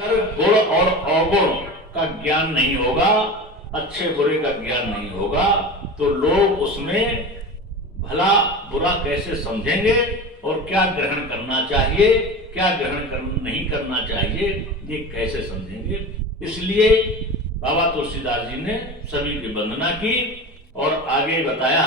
अगर गुण और अवगुण का ज्ञान नहीं होगा, अच्छे बुरे का ज्ञान नहीं होगा, तो लोग उसमें भला बुरा कैसे समझेंगे और क्या ग्रहण करना चाहिए, क्या ग्रहण नहीं करना चाहिए, ये कैसे समझेंगे। इसलिए बाबा तुलसीदास जी ने सभी की वंदना की और आगे बताया।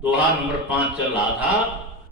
दोहा नंबर 5 चल रहा था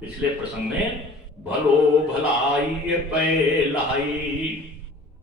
पिछले प्रसंग में। भलो भलाई पै लहाई,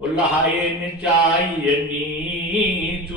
लहाए निचाई नीच,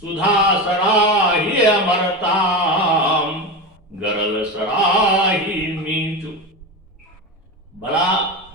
सुधा सराही अमरताम, गरल सराही नीचु। भला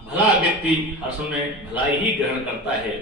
भला व्यक्ति हर समय भलाई ही ग्रहण करता है,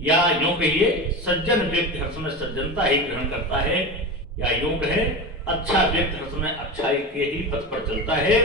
या यूं कहिए सज्जन व्यक्ति हर समय सज्जनता ही ग्रहण करता है, या यूं कहे अच्छा व्यक्ति हर समय अच्छाई के ही पथ पर चलता है।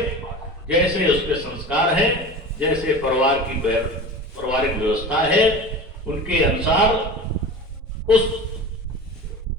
जैसे उसके संस्कार है, जैसे परिवार की पारिवारिक व्यवस्था है, उनके अनुसार उस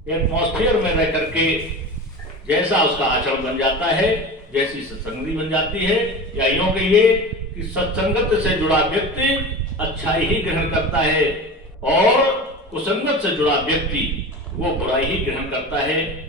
एटमॉस्फेयर में रह करके जैसा उसका आचरण बन जाता है, जैसी सत्संगी बन जाती है, या यूं कहिए कि सत्संगत से जुड़ा व्यक्ति अच्छाई ही ग्रहण करता है और कुसंगत से जुड़ा व्यक्ति वो बुराई ही ग्रहण करता है।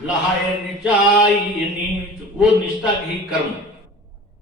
लहाए निचाई नीच, वो निष्ठा के ही कर्म,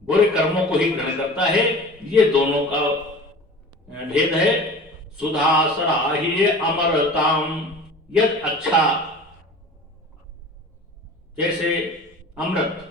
बुरे कर्मों को ही ग्रहण करता है। ये दोनों का भेद है। सुधा सराही अमरताम, यद अच्छा जैसे अमृत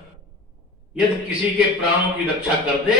यदि किसी के प्राणों की रक्षा कर दे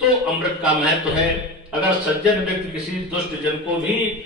तो अमृत का महत्व है। अगर सज्जन व्यक्ति किसी दुष्ट जन को भी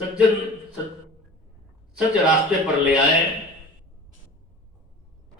सच रास्ते पर ले आए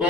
तो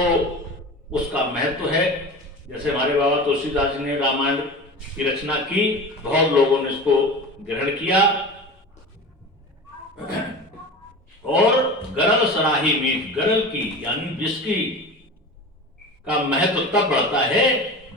उसका महत्व है। जैसे हमारे बाबा तुलसीदास जी ने रामायण की रचना की, बहुत लोगों ने इसको ग्रहण किया। और गरल सराही मीठ, गरल की यानी विस्की का महत्व तब बढ़ता है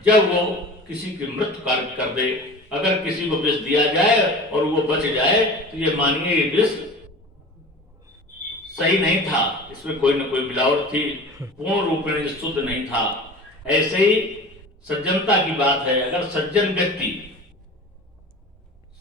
जब वो किसी की मृत्यु कार्य कर दे। अगर किसी को विष दिया जाए और वो बच जाए तो ये मानिए ये विष सही नहीं था, इसमें कोई न कोई मिलावट थी, पूर्ण रूप में शुद्ध नहीं था। ऐसे ही सज्जनता की बात है। अगर सज्जन व्यक्ति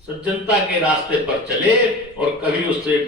सज्जनता के रास्ते पर चले और कभी उससे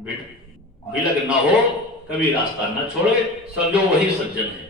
विलग न हो, कभी रास्ता न छोड़े, समझो वही सज्जन है।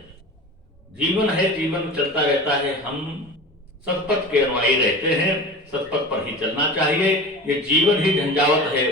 जीवन है, जीवन चलता रहता है, हम सतपथ के अनुयायी रहते हैं, सतपथ पर ही चलना चाहिए। ये जीवन ही झंझावत है।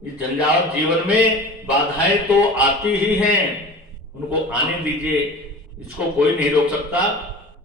इस झंझावत जीवन में बाधाएं तो आती ही हैं, उनको आने दीजिए, इसको कोई नहीं रोक सकता।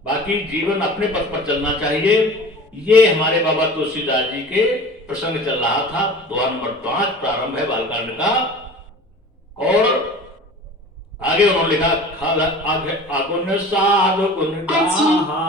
बाकी जीवन अपने पथ पर चलना चाहिए। ये हमारे बाबा तुलसीदास जी के प्रसंग चल रहा था। दोहा नंबर 5 प्रारंभ है बालकांड का। और आगे उन्होंने लिखा, खल अगुन साधु गुण गाहा,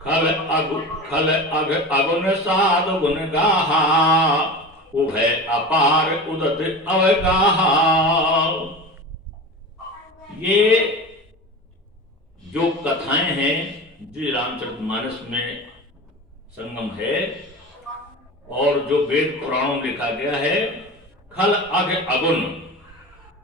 खल अगुन साधु गुण गाहा, उभय अपार उदत अवगाहा। ये जो कथाएं हैं जो रामचरितमानस में संगम है और जो वेद पुराणों में लिखा गया है, खल अग अगुन,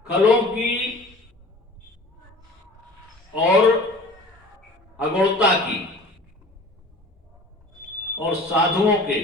खलों की और अगुणता की और साधुओं के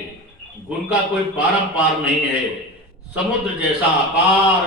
गुण का कोई पारंपार नहीं है। समुद्र जैसा अपार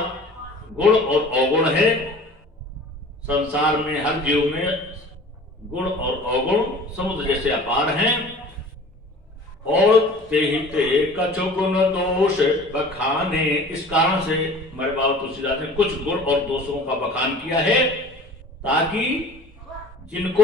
गुण और अवगुण है। संसार में हर जीव में गुण और अवगुण समुद्र जैसे अपार हैं। और ते कछु गुण दोष बखाने, इस कारण से हमारे बाबा तुलसीदास ने कुछ गुण और दोषों का बखान किया है, ताकि जिनको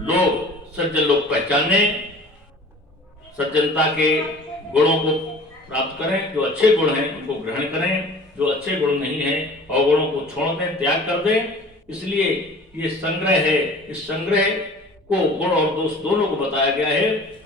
लोग सज्जन लोग पहचाने, सज्जनता के गुणों को प्राप्त करें। जो अच्छे गुण हैं उनको ग्रहण करें, जो अच्छे गुण नहीं हैं अवगुणों को छोड़ दें, त्याग कर दें। इसलिए ये संग्रह है। इस संग्रह को गुण और दोष दोनों को बताया गया है।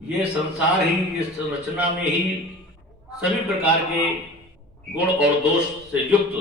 ये संसार ही, ये संरचना में ही सभी प्रकार के गुण और दोष से युक्त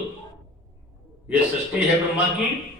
ये सृष्टि है ब्रह्मा की।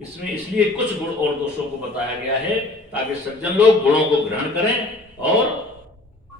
इसमें इसलिए कुछ गुण और दोषों को बताया गया है ताकि सज्जन लोग गुणों को ग्रहण करें और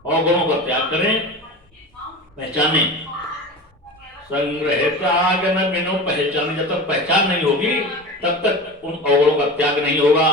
अवगुणों का त्याग करें, पहचाने। संग्रह त्याग न बिनु पहचान, जब तक पहचान नहीं होगी तब तक उन अवगुणों का त्याग नहीं होगा।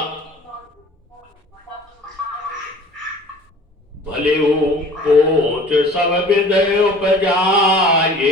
भले हो कोच सब विद उपजाए।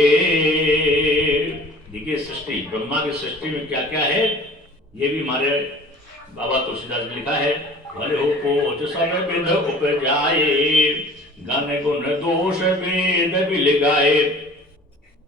देखिए सृष्टि, ब्रह्मा की सृष्टि में क्या क्या है, ये भी हमारे बाबा तुलसीदास ने लिखा है। भले हो कोच सब विद उपजाए, गण गुण दोष वेद बिल गाए।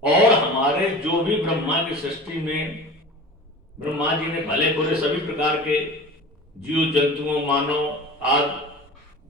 और हमारे जो भी ब्रह्मा की सृष्टि में ब्रह्मा जी ने भले बुरे सभी प्रकार के जीव जंतुओं मानव आदि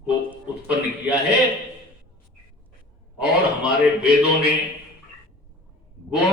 को उत्पन्न किया है, और हमारे वेदों ने गुण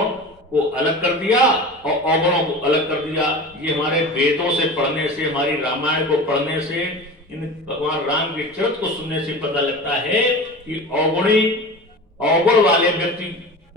को अलग कर दिया और अवगुणों को अलग कर दिया। ये हमारे वेदों से पढ़ने से, हमारी रामायण को पढ़ने से, इन भगवान राम के चरित्र को सुनने से पता लगता है कि अवगुण वाले व्यक्ति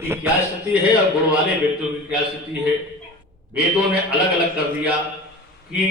की क्या स्थिति है और गुण वाले व्यक्तियों की क्या स्थिति है। वेदों ने अलग अलग कर दिया कि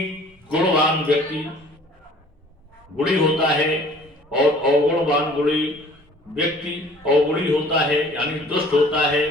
गुणवान व्यक्ति गुणी होता है और अवगुणवान गुणी व्यक्ति अवगुणी होता है, यानी दुष्ट होता है,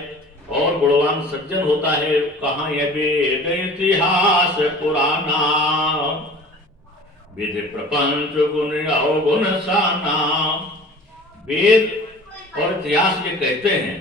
और गुणवान सज्जन होता है। कहाँ यह वेद इतिहास पुराना, वेद प्रपंच गुण अवगुण साना। वेद और इतिहास ये कहते हैं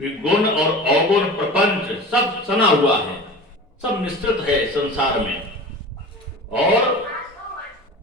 कि गुण और अवगुण प्रपंच सब सना हुआ है, सब मिश्रित है संसार में, और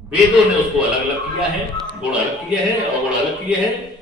वेदों ने उसको अलग अलग किया है, गुण अलग किए हैं अवगुण अलग किए हैं।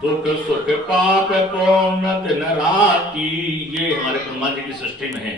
दुख सुख पाप पुण्य दिन राति, ये हमारे ब्रह्मा जी की सृष्टि में है।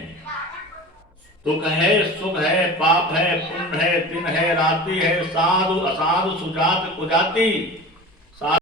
दुख है, सुख है, पाप है, पुण्य है, दिन है, रात्रि है, साधु असाधु, सुजात कुजाति,